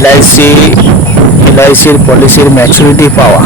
এলআইসির পলিসির ম্যাচুরিটি পাওয়া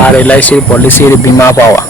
আর এলআইসির পলিসির বিমা পাওয়া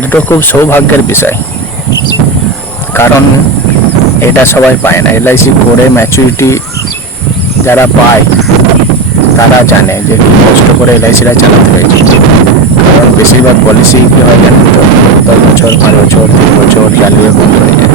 দুটো খুব সৌভাগ্যের বিষয়। কারণ এটা সবাই পায় না। এলআইসি করে ম্যাচুরিটি যারা পায় তারা জানে যে কি কষ্ট করে এলআইসিটা চালাতে হয়েছে। কারণ বেশিরভাগ পলিসি কী হয় জানেন তো, 10 বছর 5 বছর 3 বছর চালিয়ে বন্ধ হয়ে যায়।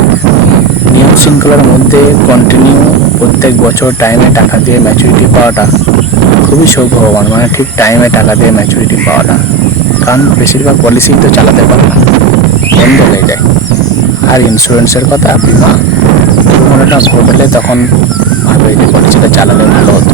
নিয়ম শৃঙ্খলার মধ্যে কন্টিনিউ প্রত্যেক বছর টাইমে টাকা দিয়ে ম্যাচুরিটি পাওয়াটা খুবই সৌভাগ্যবান, মানে ঠিক টাইমে টাকা দিয়ে ম্যাচুরিটি পাওয়াটা। কারণ বেশিরভাগ পলিসি তো চালাতে পারে না, বন্ধ হয়ে যায়। আর ইন্স্যুরেন্সের কথা, বিমা দুর্ঘটনা ঘটলে তখন ভাবে যে পলিসিটা চালালে ভালো হতো।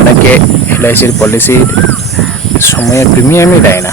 অনেকে এলআইসির পলিসির সময়ে প্রিমিয়ামই দেয় না।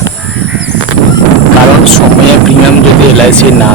কারণ সময়ে প্রিমিয়াম যদি এলআইসির না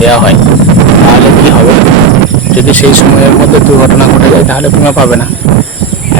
দেওয়া হয় তাহলে কি হবে, যদি সেই সময়ের মধ্যে দুর্ঘটনা ঘটে যায় তাহলে বিমা পাবে না।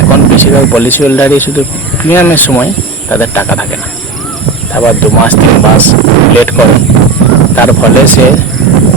এখন বেশিরভাগ পলিসি হোল্ডারই শুধু প্রিমিয়ামের সময় তাদের টাকা থাকে না, আবার 2 মাস 3 মাস লেট করে। তার ফলে সে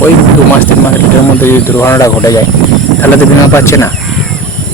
ওই 2 মাস 3 মাস লেটের মধ্যে যদি দুর্ঘটনাটা ঘটে যায় তাহলে তো বিমা পাচ্ছে না।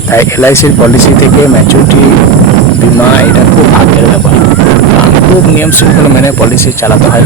তাই এলআইসির পলিসি থেকে ম্যাচুরিটি বিমা এটা খুব ভাগ্যের ব্যাপার। কারণ খুব নিয়ম শৃঙ্খলা মেনে পলিসি চালাতে হয়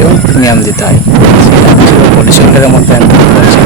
এবং প্রিমিয়াম দিতে হয়। সেটা পলিসি হোল্ডারের মধ্যে আমি বলছি।